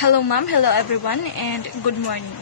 Hello ma'am, hello everyone, and good morning.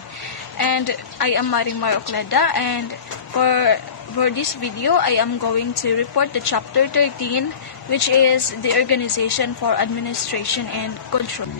And I am Marimar Ocleda, and for this video, I am going to report the chapter 13, which is the Organization for Administration and Control.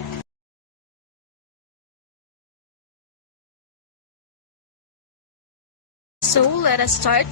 So let us start.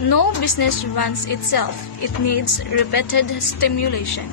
No business runs itself. It needs repeated stimulation.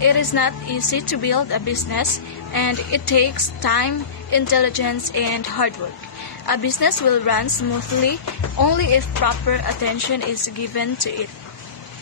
It is not easy to build a business, and it takes time, intelligence, and hard work. A business will run smoothly only if proper attention is given to it.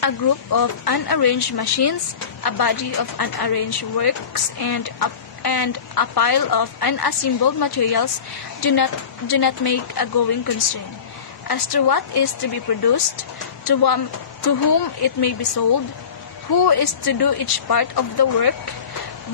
A group of unarranged machines, a body of unarranged works, and a pile of unassembled materials do not make a going concern. As to what is to be produced, to whom it may be sold, who is to do each part of the work,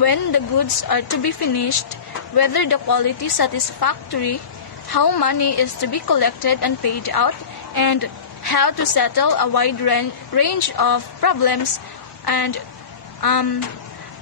when the goods are to be finished, whether the quality satisfactory, how money is to be collected and paid out, and how to settle a wide range of problems, and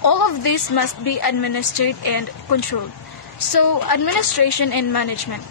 all of this must be administered and controlled. So, administration and management.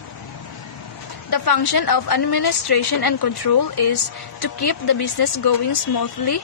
The function of administration and control is to keep the business going smoothly,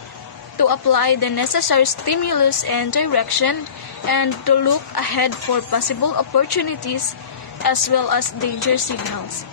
to apply the necessary stimulus and direction, and to look ahead for possible opportunities as well as danger signals.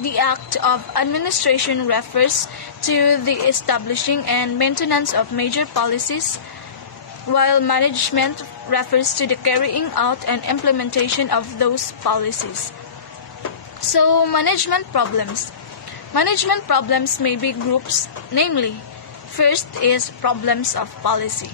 The act of administration refers to the establishing and maintenance of major policies, while management refers to the carrying out and implementation of those policies. So, management problems. Management problems may be groups, namely, first is problems of policy,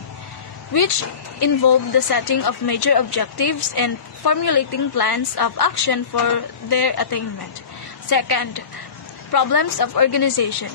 which involve the setting of major objectives and formulating plans of action for their attainment. Second, problems of organization,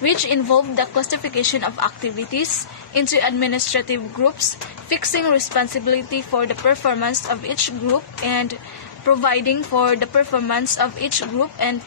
which involve the classification of activities into administrative groups, fixing responsibility for the performance of each group, and providing for the performance of each group and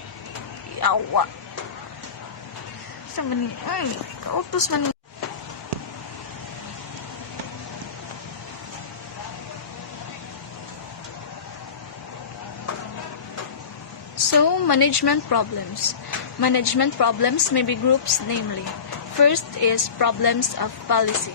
So, management problems. Management problems may be groups, namely, first is problems of policy,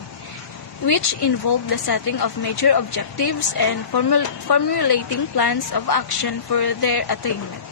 which involve the setting of major objectives and formulating plans of action for their attainment.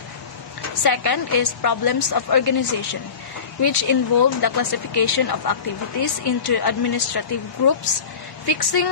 Second is problems of organization, which involve the classification of activities into administrative groups, fixing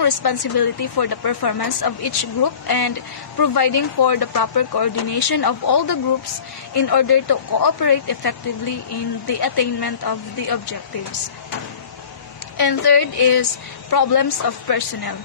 responsibility for the performance of each group, and providing for the proper coordination of all the groups in order to cooperate effectively in the attainment of the objectives. And third is problems of personnel,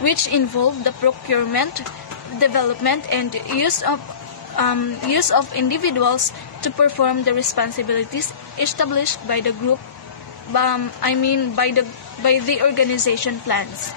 which involve the procurement, development, and use of individuals to perform the responsibilities established by the group. By the organization plans.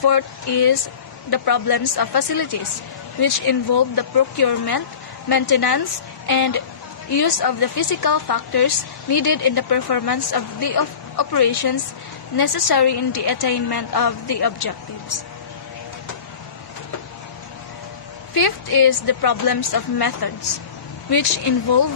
Fourth is the problems of facilities, which involve the procurement, maintenance, and use of the physical factors needed in the performance of the operations necessary in the attainment of the objectives. Fifth is the problems of methods, which involve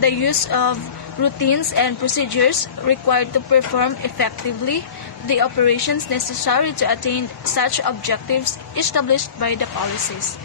the use of routines and procedures required to perform effectively the operations necessary to attain such objectives established by the policies.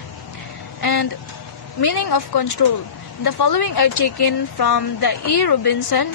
And meaning of control. The following are taken from the E. Robinson,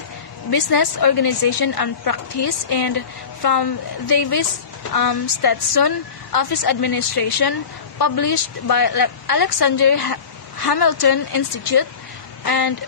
Business Organization and Practice, and from Davis Stetson, Office Administration, published by Alexander Hamilton Institute. And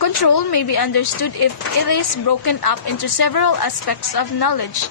control may be understood if it is broken up into several aspects of knowledge.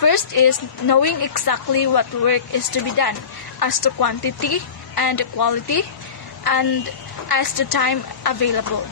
First is knowing exactly what work is to be done, as to quantity and quality, and as to time available.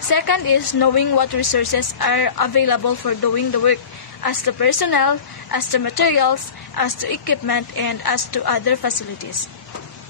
Second is knowing what resources are available for doing the work, as to personnel, as to materials, as to equipment, and as to other facilities.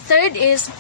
Third is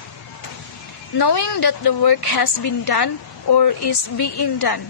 knowing that the work has been done or is being done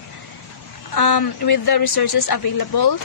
with the resources available,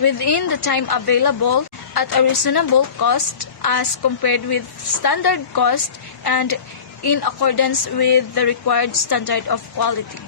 within the time available, at a reasonable cost as compared with standard cost and in accordance with the required standard of quality.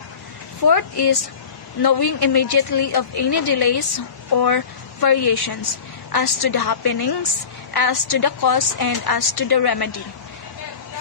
Fourth is knowing immediately of any delays or variations as to the happenings, as to the cause, and as to the remedy.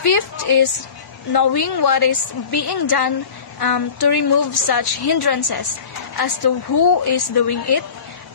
Fifth is knowing what is being done to remove such hindrances as to who is doing it,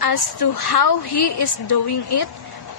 as to how he is doing it,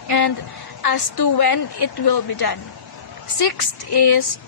and as to when it will be done. Sixth is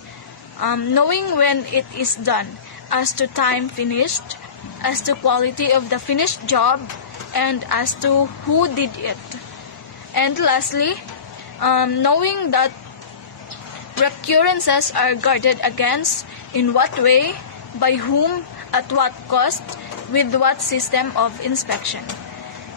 knowing when it is done, as to time finished, as to quality of the finished job, and as to who did it. And lastly, knowing that recurrences are guarded against, in what way, by whom, at what cost, with what system of inspection.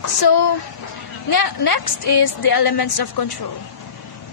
So, next is the elements of control.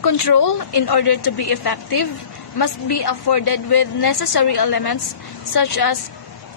Control, in order to be effective, must be afforded with necessary elements such as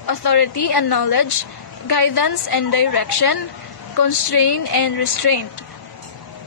authority and knowledge, guidance and direction, constraint and restraint.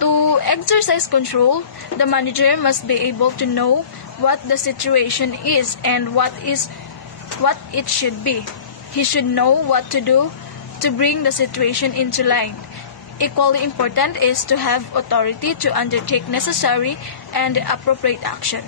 To exercise control, the manager must be able to know what the situation is and what it should be. He should know what to do to bring the situation into line. Equally important is to have authority to undertake necessary and appropriate action.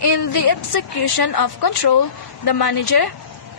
In the execution of control, the manager,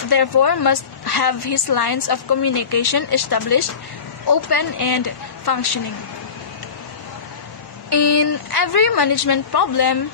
therefore, must have his lines of communication established, open, and functioning. In every management problem,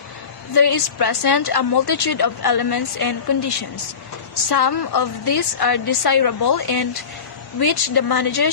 there is present a multitude of elements and conditions. Some of these are desirable and which the manager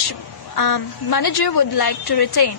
would like to retain.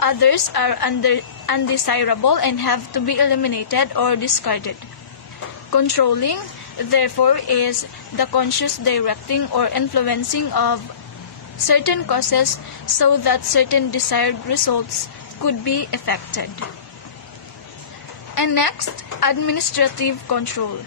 Others are undesirable and have to be eliminated or discarded. Controlling, therefore, is the conscious directing or influencing of certain causes so that certain desired results could be effected. And next, administrative control.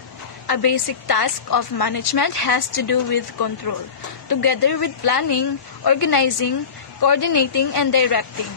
A basic task of management has to do with control, together with planning, organizing, coordinating, and directing.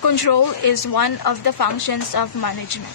Control is one of the functions of management.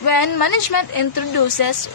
When management introduces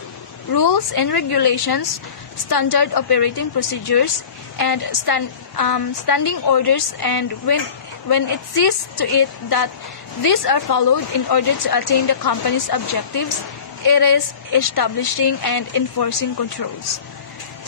rules and regulations, standard operating procedures, and standing orders, and when it sees to it that these are followed in order to attain the company's objectives, it is establishing and enforcing controls.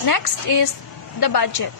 Next is the budget.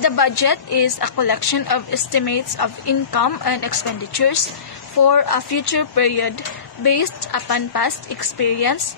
The budget is a collection of estimates of income and expenditures for a future period based upon past experience,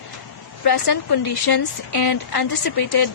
present conditions, and anticipated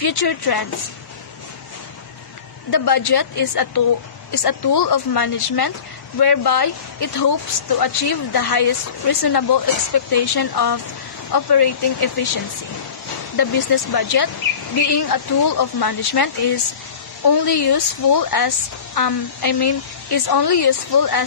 future trends. The budget is a tool of management whereby it hopes to achieve the highest reasonable expectation of operating efficiency. The business budget, being a tool of management, is only useful as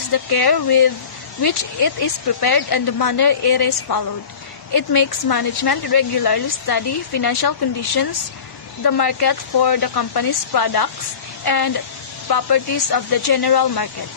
the care with which it is prepared and the manner it is followed. It makes management regularly study financial conditions, the market for the company's products, and properties of the general market.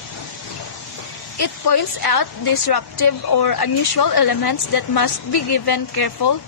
It points out disruptive or unusual elements that must be given careful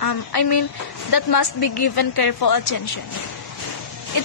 attention. It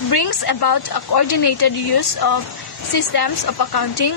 brings about a coordinated use of systems of accounting,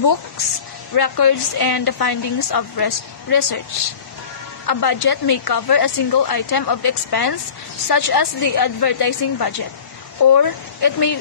books, records, and the findings of research. A budget may cover a single item of expense, such as the advertising budget, or it may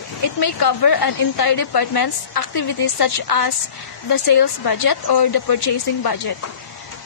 cover an entire department's activities, such as the sales budget or the purchasing budget.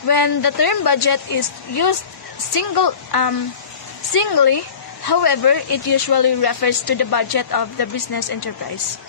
When the term budget is used singly, however, it usually refers to the budget of the business enterprise.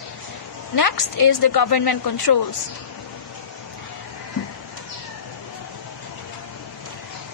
Next is the government controls.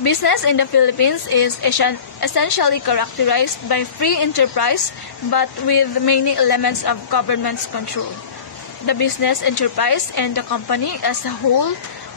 Business in the Philippines is essentially characterized by free enterprise but with many elements of government's control. The business enterprise and the company as a whole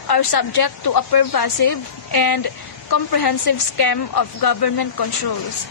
are subject to a pervasive and comprehensive scheme of government controls.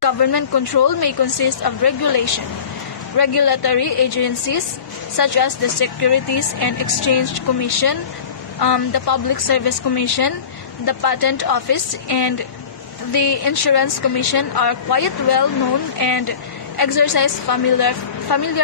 Government control may consist of regulation. Regulatory agencies such as the Securities and Exchange Commission, the Public Service Commission, the Patent Office, and the Insurance Commission are quite well known and exercise familiar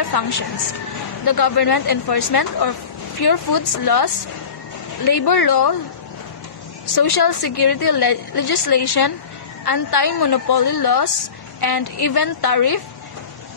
functions. The government enforcement of pure foods laws, labor law, social security legislation, anti-monopoly laws, and even tariff,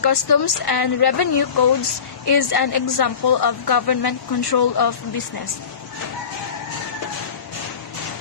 customs, and revenue codes is an example of government control of business.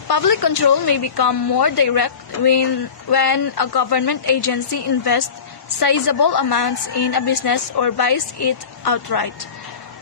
Public control may become more direct when a government agency invests sizable amounts in a business or buys it outright.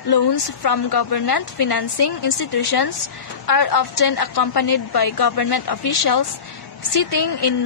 Loans from government financing institutions are often accompanied by government officials sitting in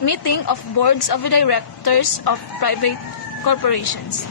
meeting of boards of directors of private corporations.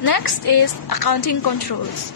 Next is accounting controls.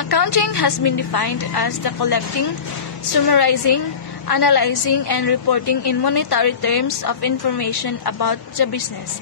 Accounting has been defined as the collecting, summarizing, analyzing, and reporting in monetary terms of information about the business.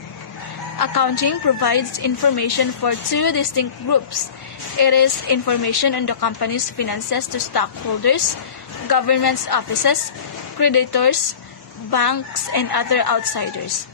Accounting provides information for two distinct groups. It is information on the company's finances to stockholders, government offices, creditors, banks, and other outsiders.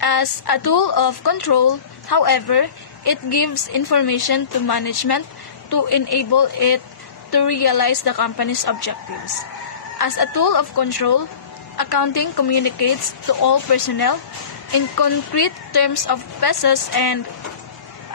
As a tool of control, however, it gives information to management to enable it to realize the company's objectives. As a tool of control, accounting communicates to all personnel in concrete terms of pesos and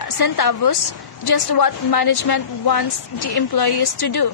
centavos just what management wants the employees to do.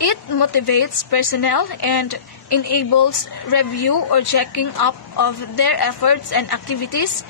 It motivates personnel and enables review or checking up of their efforts and activities.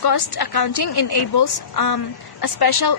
Cost accounting enables a special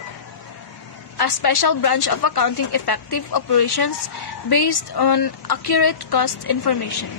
branch of accounting effective operations based on accurate cost information.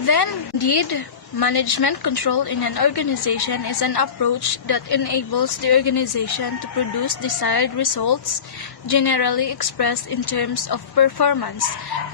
Then, indeed, management control in an organization is an approach that enables the organization to produce desired results, generally expressed in terms of performance,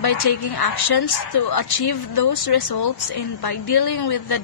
by taking actions to achieve those results and by dealing with the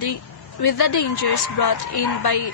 dangers brought in by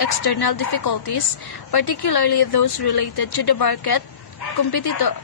external difficulties, particularly those related to the market,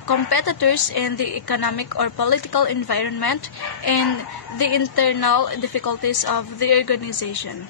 competitors, and the economic or political environment, and the internal difficulties of the organization.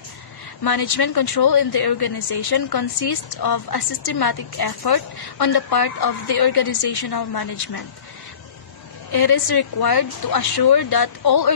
Management control in the organization consists of a systematic effort on the part of the organizational management. It is required to assure that all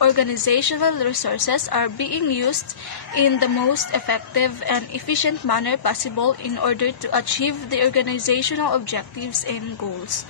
organizational resources are being used in the most effective and efficient manner possible in order to achieve the organizational objectives and goals.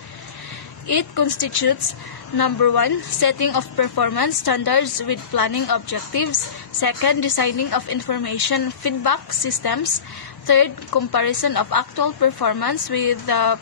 It constitutes, number 1, setting of performance standards with planning objectives. 2nd, designing of information feedback systems. 3rd, comparison of actual performance with the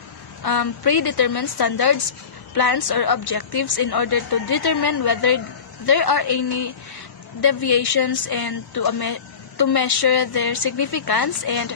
predetermined standards, plans, or objectives in order to determine whether there are any deviations and to measure their significance. And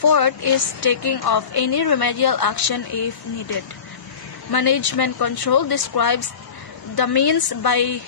4th is taking of any remedial action if needed. Management control describes the means by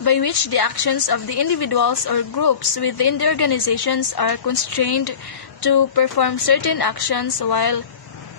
which the actions of the individuals or groups within the organizations are constrained to perform certain actions while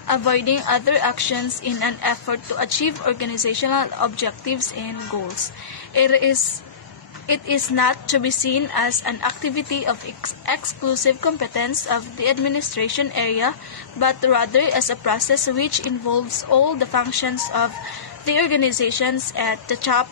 avoiding other actions in an effort to achieve organizational objectives and goals. It is not to be seen as an activity of exclusive competence of the administration area, but rather as a process which involves all the functions of the organizations at the top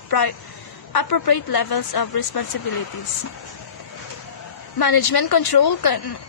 appropriate levels of responsibilities. Management control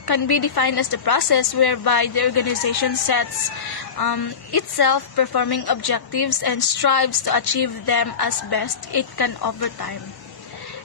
can be defined as the process whereby the organization sets itself performing objectives and strives to achieve them as best it can over time.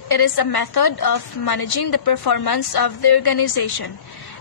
It is a method of managing the performance of the organization.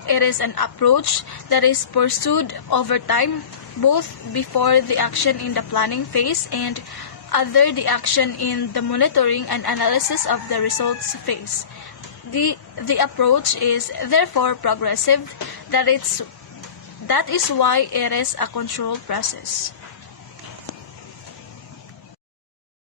It is an approach that is pursued over time, both before the action in the planning phase and after the action in the monitoring and analysis of the results phase. The approach is therefore progressive. That is why it is a controlled process.